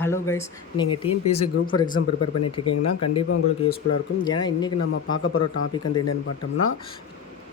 Hello guys, நீங்கள் TNPSC group four exam prepare பண்ணிட்டுருக்கீங்கன்னா கண்டிப்பாக உங்களுக்கு யூஸ்ஃபுல்லாக இருக்கும். ஏன்னா இன்றைக்கி நம்ம பார்க்க போகிற டாபிக் வந்து என்னென்னு பார்த்தோம்னா,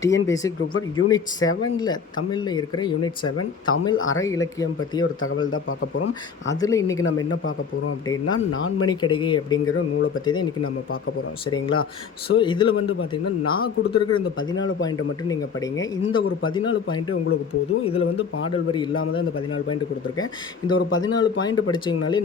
டிஎன்பிஎஸ்சி குரூப் ஃபார் யூனிட் 7ல் தமிழில் இருக்கிற யூனிட் 7 தமிழ் அரை இலக்கியம் பற்றிய ஒரு தகவல் தான் பார்க்க போகிறோம். அதில் இன்றைக்கி நம்ம என்ன பார்க்க போகிறோம் அப்படின்னா, நான்மணி கடிகை அப்படிங்கிற நூலை பற்றி தான் இன்றைக்கி நம்ம பார்க்க போகிறோம். சரிங்களா? ஸோ இதில் வந்து பார்த்திங்கன்னா, நான் கொடுத்துருக்கிற இந்த 14 பாயிண்ட்டை மட்டும் நீங்கள் படிங்க. இந்த ஒரு 14 பாயிண்ட்டு உங்களுக்கு போதும். இதில் வந்து பாடல் வரி இல்லாமல் தான் இந்த 14 பாயிண்ட் கொடுத்துருக்கேன். இந்த ஒரு 14 பாயிண்ட் படிச்சிங்கனாலே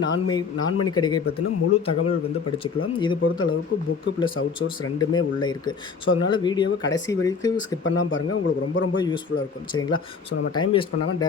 நான்மணி கடிகை பற்றின முழு தகவல் வந்து படிச்சுக்கலாம். இது பொறுத்த அளவுக்கு புக்கு ப்ளஸ் அவுட் சோர்ஸ் ரெண்டுமே உள்ளே இருக்குது. ஸோ அதனால் வீடியோவை கடைசி வரைக்கும் ஸ்கிப் பண்ணாமல் பாருங்கள், உங்களுக்கு ரொம்ப ரொம்ப யூஸ்ஃபுல்லாக இருக்கும். சரிங்களா? ஸோ நம்ம டைம் வேஸ்ட் பண்ணாமல்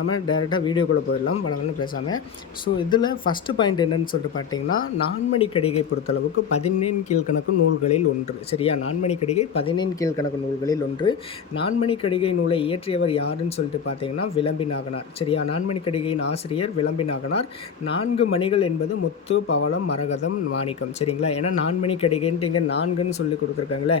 டேரெக்டாக வீடியோக்குள்ளே போயிடலாம், வளவலன்னு பேசாமல். ஸோ இதில் ஃபஸ்ட்டு பாயிண்ட் என்னென்னு சொல்லிட்டு பார்த்தீங்கன்னா, நான்மணி கடிகை பொறுத்தளவுக்கு 17 கீழ்கணக்கு நூல்களில் ஒன்று. சரியா? நான்மணி கடிகை 17 கீழ்கணக்கு நூல்களில் ஒன்று. நான்மணி கடிகை நூலை இயற்றியவர் யாருன்னு சொல்லிட்டு பார்த்தீங்கன்னா, விளம்பி நாகனார். சரியா? நான்மணி கடிகையின் ஆசிரியர் விளம்பி நாகனார். 4 மணிகள் என்பது முத்து, பவளம், மரகதம், மாணிக்கம். சரிங்களா? ஏன்னா நான்மணி கடிகைன்ட்டு இங்கே 4ன்னு சொல்லி கொடுத்துருக்காங்களே,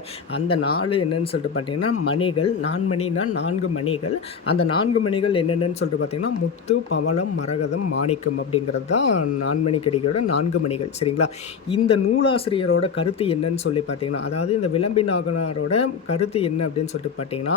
அந்த 4 என்னன்னு சொல்லிட்டு பார்த்தீங்கன்னா மணிகள். நான்மணினா 4 மணிகள். அந்த 4 மணிகள் என்னென்னு சொல்லிட்டு பார்த்தீங்கன்னா, முத்து, பவளம், மரகதம், மாணிக்கம் அப்படிங்கிறது தான் நான்மணி கடிகையோட 4 மணிகள். சரிங்களா? இந்த நூலாசிரியரோட கருத்து என்னன்னு சொல்லி பார்த்தீங்கன்னா, அதாவது இந்த விளம்பி நாகனாரோட கருத்து என்ன அப்படின்னு சொல்லிட்டு பார்த்தீங்கன்னா,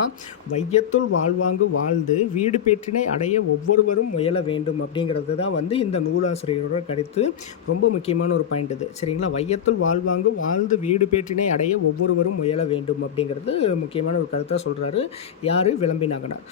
வையத்துள் வாழ்வாங்கு வாழ்ந்து வீடு பேற்றினை அடைய ஒவ்வொருவரும் முயல வேண்டும் அப்படிங்கிறது தான் வந்து இந்த நூலாசிரியரோட கருத்து. ரொம்ப முக்கியமான ஒரு பாயிண்ட் இது. சரிங்களா? வையத்துள் வாழ்வாங்கு வாழ்ந்து வீடு பேற்றினை அடைய ஒவ்வொருவரும் முயல வேண்டும் அப்படிங்கிறது முக்கியமான ஒரு கருத்தாக சொல்கிறாரு. யார்? விளம்பி நாகனார்.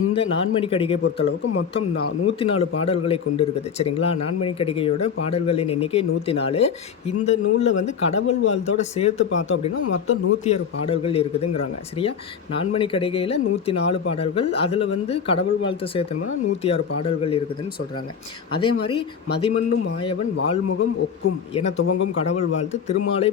இந்த நான்மணி கடிகை பொறுத்தளவுக்கு மொத்தம் 104 பாடல்களை கொண்டு இருக்குது. சரிங்களா? நான்மணி கடிகையோட பாடல்களின் எண்ணிக்கை 104. இந்த நூலில் வந்து கடவுள் வாழ்த்தோட சேர்த்து பார்த்தோம் அப்படின்னா மொத்தம் 106 பாடல்கள் இருக்குதுங்கிறாங்க. சரியா? நான்மணி கடிகையில் 104 பாடல்கள், அதில் வந்து கடவுள் வாழ்த்தை சேர்த்தோம்னா 106 பாடல்கள் இருக்குதுன்னு சொல்கிறாங்க. அதே மாதிரி மதிமன்னும் மாயவன் வாழ்முகம் ஒக்கும் என துவங்கும் கடவுள் வாழ்த்து திருமாலை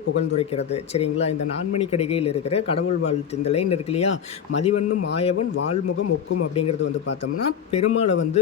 புகழ்ந்துரைக்கிறது. சரிங்களா? இந்த நான்மணி கடிகையில் இருக்கிற கடவுள் வாழ்த்து இந்த லைன் இருக்கு இல்லையா, மதிவன்னும் மாயவன் வாழ்முகம் ஒக்கும் அப்படிங்கிறது வந்து பார்த்தோம்னா பெருமாளை வந்து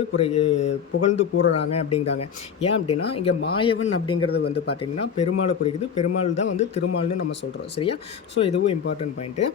புகழ்ந்து கூறுறாங்க அப்படிங்கிறாங்க. ஏன் அப்படின்னா, இங்கே மாயவன் அப்படிங்கிறது வந்து பார்த்திங்கன்னா பெருமாளை குறிக்குது. பெருமாள் தான் வந்து திருமால்னு நம்ம சொல்கிறோம். சரியா? ஸோ இதுவும் இம்பார்ட்டன்ட் பாயிண்ட்டு.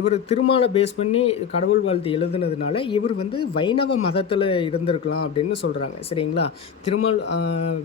இவர் திருமாலை பேஸ் பண்ணி கடவுள் வாழ்த்து எழுதுனதுனால இவர் வந்து வைணவ மதத்தில் இருந்திருக்கலாம் அப்படின்னு சொல்கிறாங்க. சரிங்களா?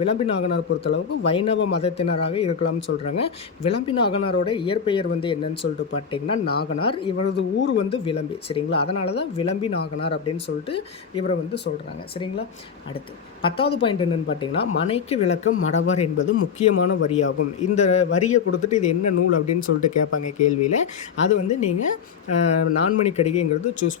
விளம்பி நாகனார் பொறுத்தளவுக்கு வைணவ மதத்தினராக இருக்கலாம்னு சொல்கிறாங்க. விளம்பி நாகனாரோட இயற்பெயர் வந்து என்னன்னு சொல்லிட்டு பார்த்தீங்கன்னா நாகனார். இவரது ஊர் வந்து விளம்பி. சரிங்களா? அதனால தான் விளம்பி நாகனார் அப்படின்னு சொல்லிட்டு இவரை வந்து சொல்கிறாங்க. சரிங்களா? அடுத்து 10வது பாயிண்ட் என்னென்னு பார்த்தீங்கன்னா, மனைக்கு விளக்கம் மடவார் என்பது முக்கியமான வரியாகும். இந்த வரியை கொடுத்துட்டு இது என்ன நூல் அப்படின்னு சொல்லிட்டு கேட்பாங்க கேள்வியில். அது வந்து நீங்கள் நான்மணி கடிகைங்கிறது சூஸ்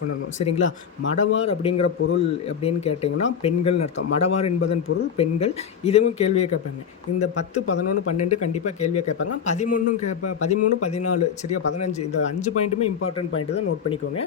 பண்ணணும். சரிங்களா? மடவார் அப்படிங்கிற பொருள் அப்படின்னு கேட்டிங்கன்னா பெண்கள்னு அர்த்தம். மடவார் என்பதன் பொருள் பெண்கள். இதுவும் கேள்வியை கேட்பாங்க. இந்த 10, 11, 12 கண்டிப்பாக கேள்வியை கேட்பாங்க. 13 13, 14, சரியா? 15 இந்த 5 பாயிண்ட்டுமே இம்பார்ட்டன்ட் பாயிண்ட் தான், நோட் பண்ணிக்கோங்க.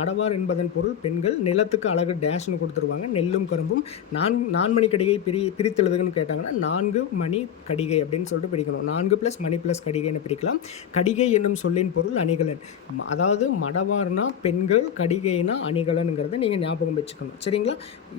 மடவார் என்பதன் பொருள் பெண்கள். நிலத்துக்கு அழகு டேஷ்னு கொடுத்துருவாங்க. நெல்லும் கரும்பும். நான்மணி கடிகை பிரித்தெழுதுன்னு கேட்டாங்கன்னா 4 மணி கடிகை அப்படின்னு சொல்லிட்டு பிரிக்கணும். 4 + மணி + கடிகைன்னு பிரிக்கலாம். கடிகை என்னும் சொல்லின் பொருள் அணிகலன். அதாவது மடவார்னா பெண்கள், கடிகைனா அணிகலனுங்கிறத நீங்கள் ஞாபகம் வச்சுக்கணும். சரிங்களா?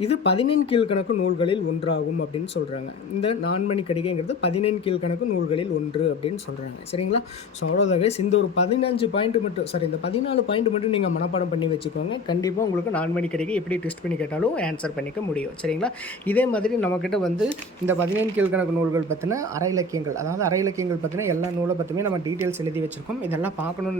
இது 17 கீழ்கணக்கு நூல்களில் ஒன்றாகும் அப்படின்னு சொல்கிறாங்க. இந்த நான்மணி கடிகைங்கிறது 17 கீழ்கணக்கு நூல்களில் ஒன்று அப்படின்னு சொல்கிறாங்க. சரிங்களா? ஸோ அவ்வளோதாங்க. இந்த ஒரு 15 பாயிண்ட் மட்டும், இந்த 14 பாயிண்ட் மட்டும் நீங்கள் மனப்பாடம் பண்ணி வச்சுக்கோங்க. கண்டிப்பாக உங்களுக்கு நான்மணி கடிகை எப்படி டெஸ்ட் பண்ணி கேட்டாலும் ஆன்சர் பண்ணிக்க முடியும். சரிங்களா? இதே மாதிரி நம்மக்கிட்ட வந்து இந்த 17 கீழ்கணக்கு நூல்கள் பற்றின அரை இலக்கியங்கள், அதாவது அரை இலக்கியங்கள் பற்றின எல்லா நூலை பற்றியுமே நம்ம டீட்டெயில்ஸ் எழுதி வச்சுருக்கோம். இதெல்லாம் பார்க்கணுன்னு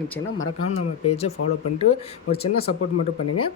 நினச்சிங்கன்னா மறக்காமல் நம்ம பேஜை ஃபாலோ பண்ணிட்டு ஒரு சின்ன சப்போர்ட் மட்டும் பண்ணுங்கள்.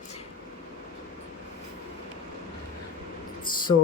ஸோ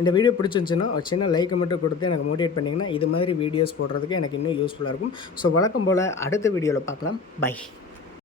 இந்த வீடியோ பிடிச்சிருந்துச்சுன்னா ஒரு சின்ன லைக்கை மட்டும் கொடுத்து எனக்கு மோட்டிவேட் பண்ணிங்கன்னா இது மாதிரி வீடியோஸ் போடுறதுக்கு எனக்கு இன்னும் யூஸ்ஃபுல்லாக இருக்கும். ஸோ வழக்கம் போல் அடுத்த வீடியோவில் பார்க்கலாம். பை.